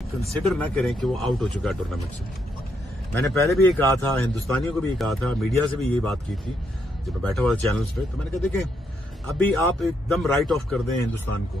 Consider न करें कि वो आउट हो चुका है टूर्नामेंट से। मैंने पहले भी ये कहा था, हिंदुस्तानियों को भी ये कहा था, मीडिया से भी ये बात की थी जब मैं बैठा हुआ था चैनल्स पे। तो मैंने कहा देखें, अभी आप एकदम राइट ऑफ कर दें हिंदुस्तान को।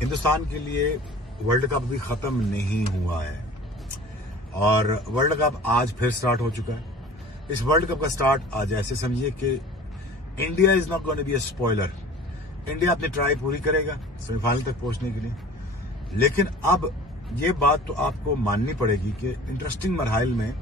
हिंदुस्तान के लिए वर्ल्ड कप अभी खत्म नहीं हुआ है और वर्ल्ड कप आज फिर स्टार्ट हो चुका है। इस वर्ल्ड कप का स्टार्ट आज ऐसे समझिए कि India is not going to be a spoiler. India अपनी ट्राई पूरी करेगा सेमीफाइनल तक पहुंचने के लिए, लेकिन अब ये बात तो आपको माननी पड़ेगी कि इंटरेस्टिंग मरहल में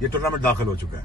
ये टूर्नामेंट दाखिल हो चुका है।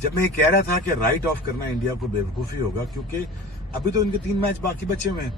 जब मैं ये कह रहा था कि राइट ऑफ करना इंडिया को बेवकूफी होगा, क्योंकि अभी तो इनके 3 मैच बाकी बचे हुए हैं।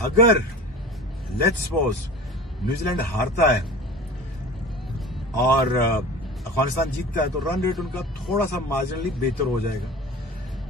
अगर लेट्स सपोज न्यूजीलैंड हारता है और अफगानिस्तान जीतता है तो रन रेट उनका थोड़ा सा मार्जिनली बेहतर हो जाएगा।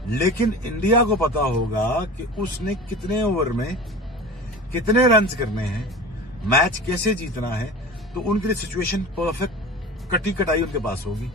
लेकिन इंडिया को पता होगा कि उसने कितने ओवर में कितने रन्स करने हैं, मैच कैसे जीतना है, तो उनके लिए सिचुएशन परफेक्ट कटी कटाई उनके पास होगी।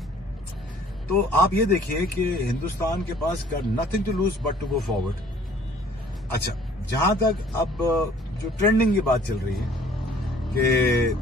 तो आप ये देखिए कि हिंदुस्तान के पास का nothing to lose but to go forward. अच्छा, जहां तक अब जो ट्रेंडिंग की बात चल रही है कि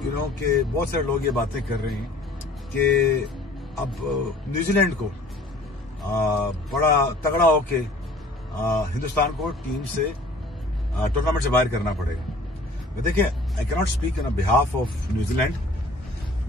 कि बहुत सारे लोग ये बातें कर रहे हैं कि अब न्यूजीलैंड को बड़ा तगड़ा होके हिंदुस्तान को टीम से टूर्नामेंट से बाहर करना पड़ेगा। देखिए, I can not speak on behalf of New Zealand.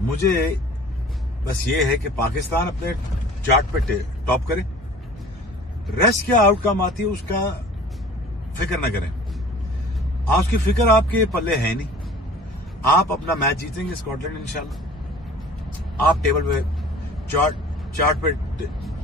मुझे बस ये है कि पाकिस्तान अपने चार्ट पे टॉप करे, रेस्ट क्या आउटकम आती है उसका फिक्र न करें। आज उसकी फिक्र आपके पल्ले है नहीं। आप अपना मैच जीतेंगे स्कॉटलैंड इंशाल्लाह। आप टेबल पे चार्ट पे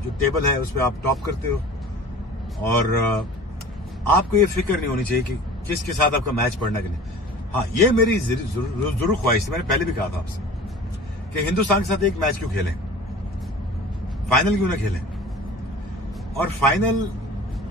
जो टेबल है उस पर आप टॉप करते हो और आपको ये फिक्र नहीं होनी चाहिए कि किसके साथ आपका मैच पड़ना कि नहीं। हाँ, ये मेरी जरूर ख्वाहिश थी, मैंने पहले भी कहा था आपसे कि हिंदुस्तान के साथ एक मैच क्यों खेलें, फाइनल क्यों ना खेलें। और फाइनल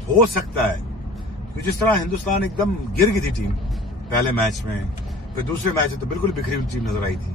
हो सकता है कि जिस तरह हिंदुस्तान एकदम गिर गई थी टीम पहले मैच में, फिर दूसरे मैच में तो बिल्कुल बिखरी हुई टीम नजर आई थी।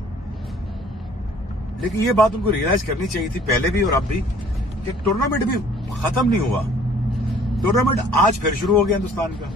लेकिन ये बात उनको रियलाइज करनी चाहिए थी पहले भी और अब भी कि टूर्नामेंट भी खत्म नहीं हुआ। टूर्नामेंट आज फिर शुरू हो गया हिंदुस्तान का।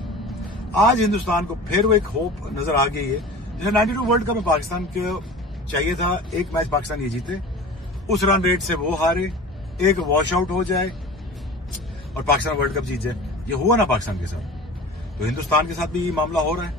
आज हिंदुस्तान को फिर वो एक होप नजर आ गई है। जैसे 92 वर्ल्ड कप में पाकिस्तान को चाहिए था एक मैच पाकिस्तान ये जीते, उस रन रेट से वो हारे, एक वॉश आउट हो जाए और पाकिस्तान वर्ल्ड कप जीत जाए। ये हुआ ना पाकिस्तान के साथ, तो हिंदुस्तान के साथ भी ये मामला हो रहा है।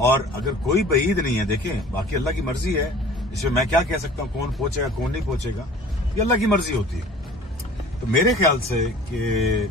और अगर कोई बहीद नहीं है, देखें, बाकी अल्लाह की मर्जी है, इसमें मैं क्या कह सकता हूं, कौन पहुंचेगा कौन नहीं पहुंचेगा, ये अल्लाह की मर्जी होती है। तो मेरे ख्याल से कि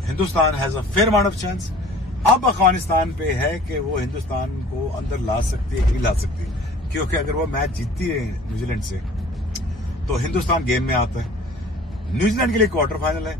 Hindustan has a fair amount of chance. अब अफगानिस्तान पे है कि वो हिंदुस्तान को अंदर ला सकती है कि नहीं ला सकती, क्योंकि अगर वो मैच जीतती है न्यूजीलैंड से तो हिंदुस्तान गेम में आता है। न्यूजीलैंड के लिए क्वार्टर फाइनल है।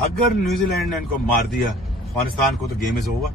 अगर न्यूजीलैंड ने इनको मार दिया अफगानिस्तान को तो गेम इज ओवर।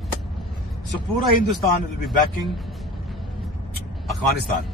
सो पूरा Hindustan will be backing Afghanistan.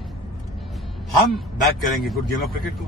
हम बैक करेंगे गुड गेम ऑफ क्रिकेट को।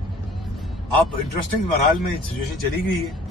अब इंटरेस्टिंग मरहल में सिचुएशन चली गई है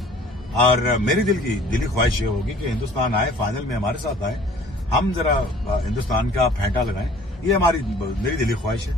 और मेरी दिली ख्वाहिश ये होगी कि हिंदुस्तान आए, फाइनल में हमारे साथ आए, हम जरा हिंदुस्तान का फेंटा लगाएं। ये मेरी दिली ख्वाहिश है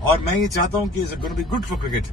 और मैं ये चाहता हूं कि it's gonna be good for cricket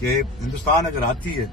कि हिंदुस्तान अगर आती है,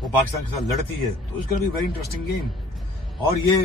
वो पाकिस्तान के साथ लड़ती है, तो it's gonna be very interesting game और ये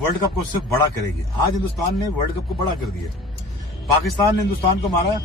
वर्ल्ड कप को सिर्फ बड़ा करेगी। आज हिंदुस्तान ने वर्ल्ड कप को बड़ा कर दिया। पाकिस्तान ने हिंदुस्तान को मारा।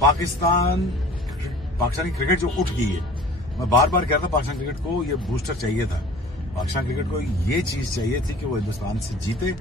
पाकिस्तानी क्रिकेट जो उठ गई है, मैं बार बार कह रहा था पाकिस्तान क्रिकेट को ये बूस्टर चाहिए था। पाकिस्तान क्रिकेट को ये चीज चाहिए थी कि वो हिंदुस्तान से जीते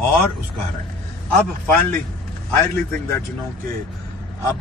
और उसका हराए। अब finally I really think that कि अब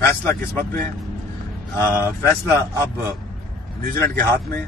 फैसला किस्मत में है। फैसला अब न्यूजीलैंड के हाथ में है।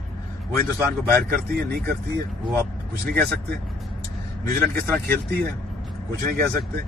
वो हिंदुस्तान को बाहर करती है नहीं करती है वो आप कुछ नहीं कह सकते। न्यूजीलैंड किस तरह खेलती है कुछ नहीं कह सकते।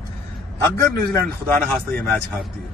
अगर न्यूजीलैंड खुदा न खास्ता ये मैच हारती है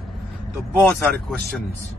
तो बहुत सारे क्वेश्चंस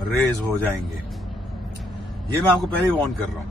रेज हो जाएंगे। ये मैं आपको पहले ही वार्न कर रहा हूं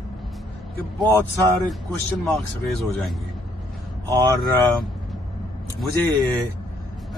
कि बहुत सारे क्वेश्चन मार्क्स रेज हो जाएंगे और मुझे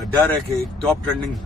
डर है कि टॉप ट्रेंडिंग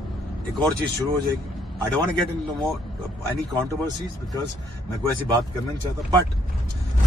एक और चीज शुरू हो जाएगी। I don't want to get into more any controversies because मैं कोई ऐसी बात करना नहीं चाहता, बट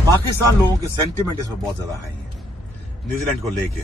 पाकिस्तान लोगों के सेंटिमेंट इसमें बहुत ज्यादा हाई है न्यूजीलैंड को लेके।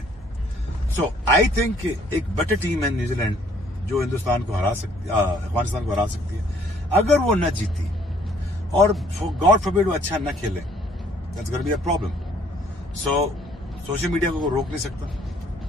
सो आई थिंक एक बेटर टीम है न्यूजीलैंड जो हिंदुस्तान को हरा सकती, अफगानिस्तान को हरा सकती है। अगर वो न जीती और गॉड फॉरबिड वो अच्छा न खेले, that's gonna be a problem. So social media को रोक नहीं सकता,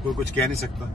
कोई कुछ कह नहीं सकता,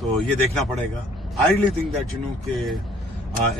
तो ये देखना पड़ेगा। आई रियली थिंक दैट के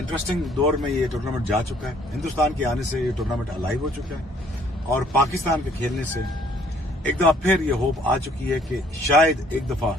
इंटरेस्टिंग दौर में ये टूर्नामेंट जा चुका है। हिंदुस्तान के आने से ये टूर्नामेंट अलाइव हो चुका है और पाकिस्तान के खेलने से एक दफा फिर ये होप आ चुकी है कि शायद एक दफा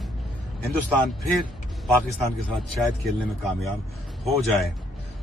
हिंदुस्तान फिर पाकिस्तान के साथ शायद खेलने में कामयाब हो जाए,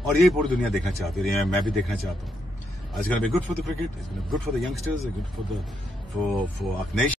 और यही पूरी दुनिया देखना चाहती है, मैं भी देखना चाहता हूँ। It's going to be good for the cricket, it's going to be good for the youngsters, it's good for our nation.